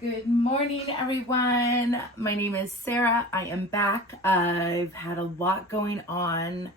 Good morning, everyone. My name is Sarah. I am back. I've had a lot going on.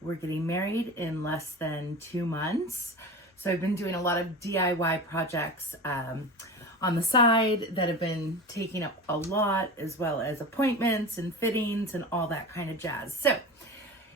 We're getting married in less than 2 months. So I've been doing a lot of DIY projects on the side that have been taking up a lot, as well as appointments and fittings and all that kind of jazz. So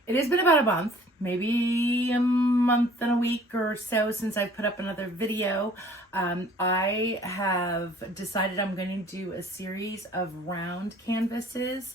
it has been about a month, maybe a month and a week or so since I've put up another video. I have decided I'm going to do a series of round canvases.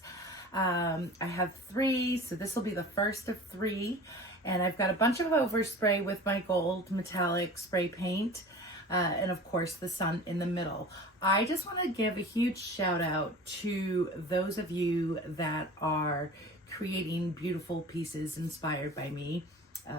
I have 3, so this will be the first of 3. And I've got a bunch of overspray with my gold metallic spray paint. And of course the sun in the middle. I just want to give a huge shout out to those of you that are creating beautiful pieces inspired by me.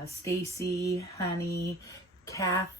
Stacy, Honey, Kath,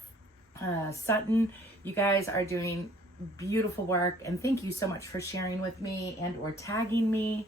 Sutton, you guys are doing beautiful work, and thank you so much for sharing with me and or tagging me.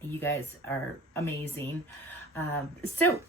You guys are amazing. So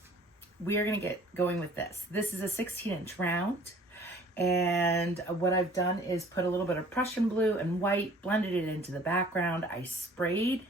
we are going to get going with this. This is a 16-inch round, and what I've done is put a little bit of Prussian blue and white, blended it into the background. I sprayed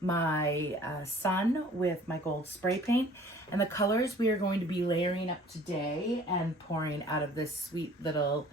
my sun with my gold spray paint, and the colors we are going to be layering up today and pouring out of this sweet little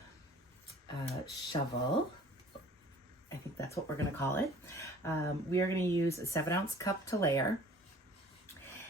shovel. I think that's what we're going to call it. We are going to use a 7-ounce cup to layer,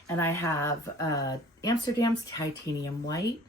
and I have Amsterdam's titanium white,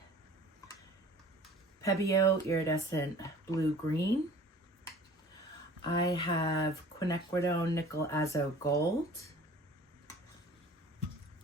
Pebeo iridescent blue green. I have quinacridone nickel azo gold.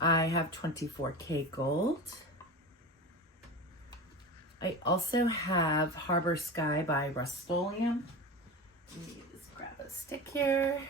I have 24K gold. I also have Harbor Sky by Rust-Oleum. Let me just grab a stick here.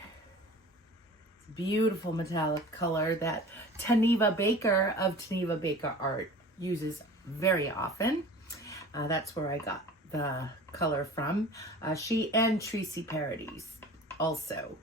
It's a beautiful metallic color that Taniva Baker of Taniva Baker Art uses very often. That's where I got the color from. She and Tracy Parodies also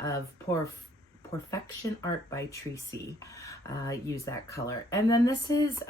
of Perfection Art by Tracy use that color. And then this is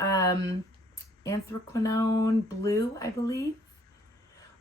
anthraquinone blue, I believe.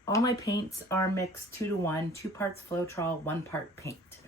All my paints are mixed 2 to 1, 2 parts Floetrol, 1 part paint.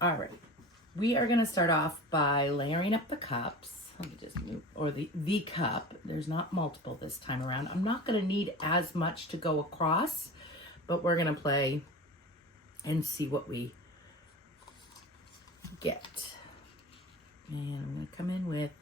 All right, we are going to start off by layering up the cups. Let me just move, or the cup. There's not multiple this time around. I'm not going to need as much to go across, but we're going to play and see what we get. And I'm going to come in with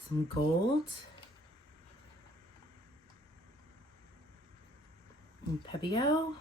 some gold and Pebeo.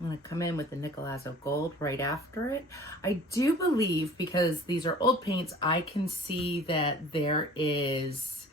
I'm going to come in with the nickel azo gold right after it. I do believe, because these are old paints, I can see that there is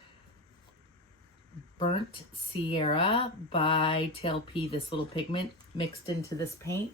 Burnt Sierra by TLP This Little Pigment mixed into this paint,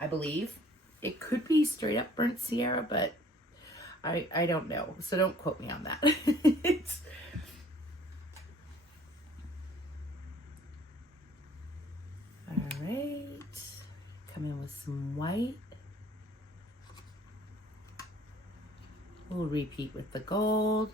I believe. It could be straight up Burnt Sierra, but I don't know. So don't quote me on that. All right. Come in with some white. We'll repeat with the gold.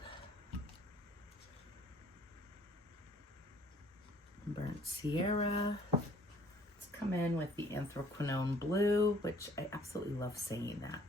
Burnt Sierra. Let's come in with the anthraquinone blue, which I absolutely love saying that.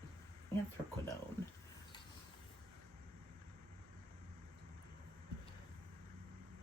Anthraquinone.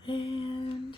And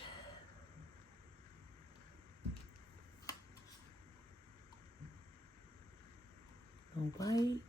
the white.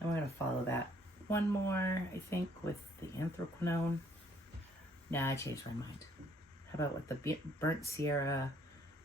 And we're going to follow that one more, I think, with the anthraquinone. Nah, I changed my mind. How about with the Burnt Sierra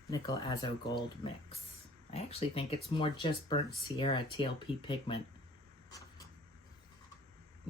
Nickel Azo Gold mix? I actually think it's more just Burnt Sierra TLP Pigment.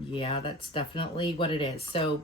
Yeah, that's definitely what it is. So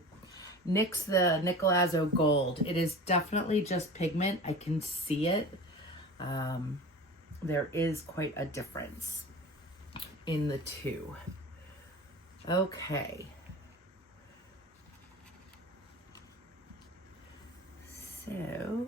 nix the Nickel Azo Gold. It is definitely just pigment. I can see it. There is quite a difference in the two. Okay. So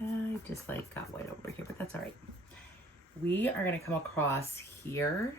I just got white over here, but that's all right. We are going to come across here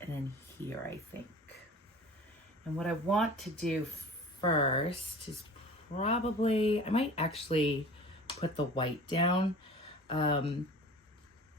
and then here, I think. And what I want to do first is probably, I might actually put the white down.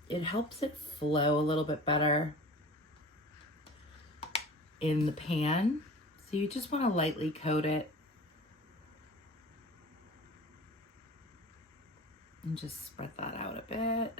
It helps it flow a little bit better in the pan. So you just want to lightly coat it. And just spread that out a bit.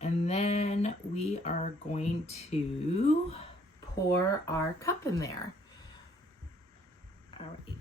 And then we are going to pour our cup in there. All right.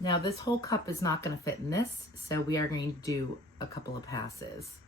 Now this whole cup is not going to fit in this, so we are going to do a couple of passes.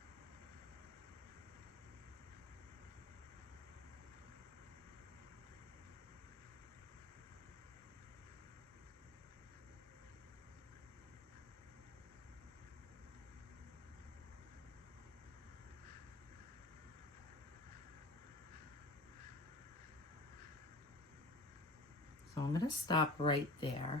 So I'm going to stop right there,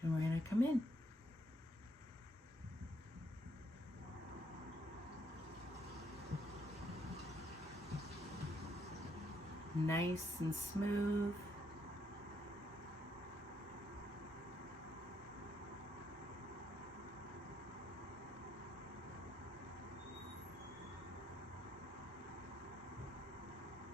and we're going to come in. Nice and smooth.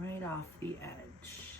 Right off the edge,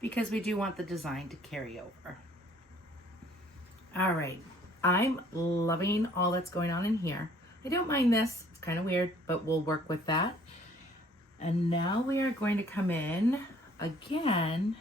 because we do want the design to carry over. All right, I'm loving all that's going on in here. I don't mind this, it's kind of weird, but we'll work with that. And now we are going to come in again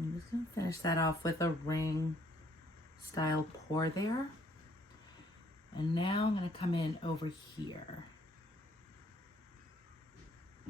I'm just going to finish that off with a ring style pour there. And now I'm going to come in over here.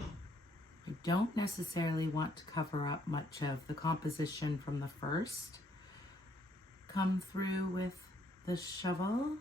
I don't necessarily want to cover up much of the composition from the first. Come through with the shovel.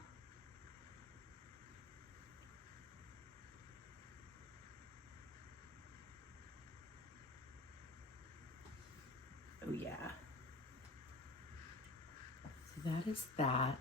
Oh yeah. So that is that.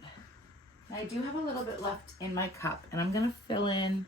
I do have a little bit left in my cup, and I'm gonna fill in,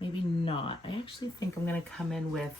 maybe not. I actually think I'm gonna come in with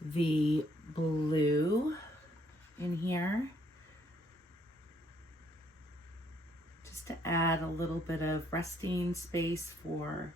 the blue in here, just to add a little bit of resting space for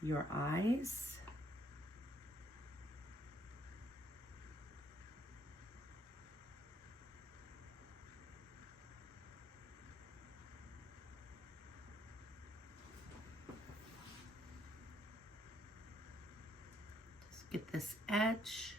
your eyes. Get this edge.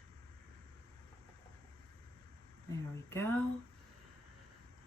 There we go.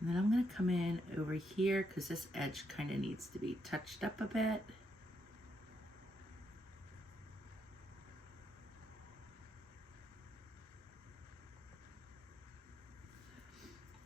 And then I'm going to come in over here because this edge kind of needs to be touched up a bit.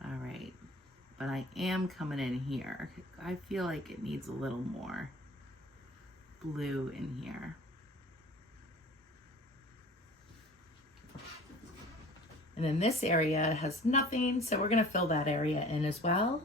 All right, but I am coming in here. I feel like it needs a little more blue in here. And then this area has nothing, so we're gonna fill that area in as well.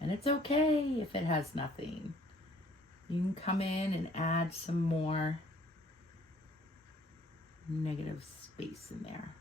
And it's okay if it has nothing. You can come in and add some more negative space in there.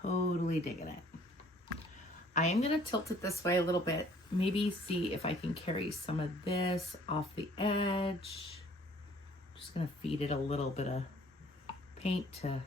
Totally digging it. I am gonna tilt it this way a little bit. Maybe see if I can carry some of this off the edge. Just gonna feed it a little bit of paint to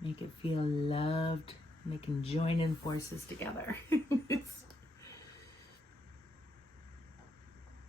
make it feel loved. And they can join in forces together. And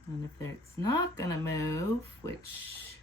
if it's not gonna move, which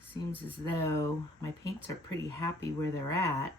seems as though my paints are pretty happy where they're at,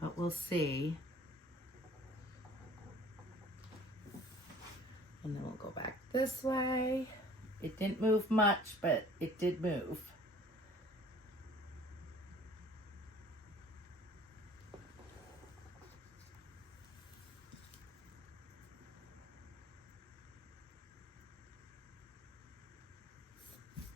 but we'll see. And then we'll go back this way. It didn't move much, but it did move.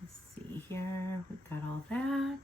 Let's see here, we've got all that.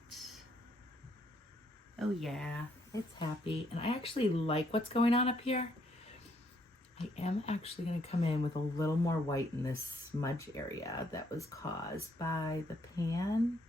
Oh yeah, it's happy. And I actually like what's going on up here. I am actually going to come in with a little more white in this smudge area that was caused by the pan.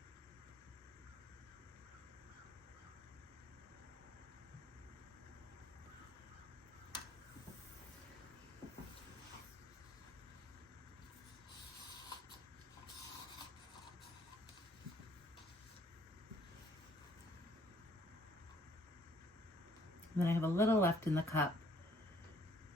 And then I have a little left in the cup.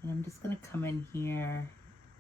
And I'm just going to come in here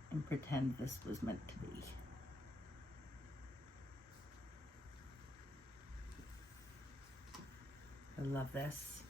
and pretend this was meant to be. I love this.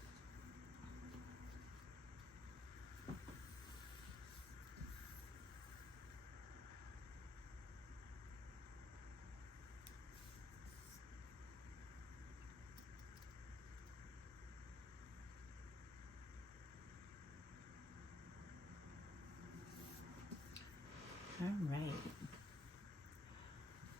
All right.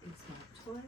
There is my torch.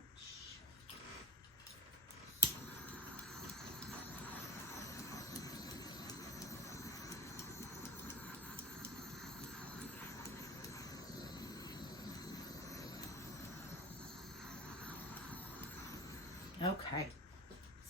Okay,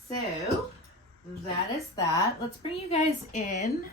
so that is that. Let's bring you guys in.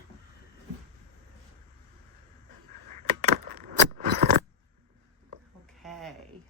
Okay,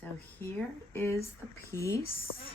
so here is the piece.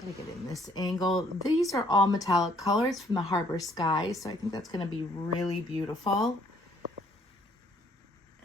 Gotta get in this angle. These are all metallic colors from the Harbor Sky, so I think that's gonna be really beautiful.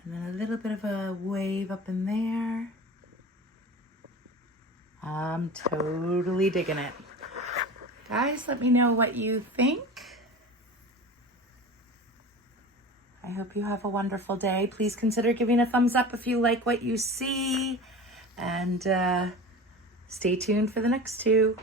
And then a little bit of a wave up in there. I'm totally digging it. Guys, let me know what you think. I hope you have a wonderful day. Please consider giving a thumbs up if you like what you see. And stay tuned for the next two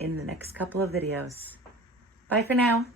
in the next couple of videos. Bye for now.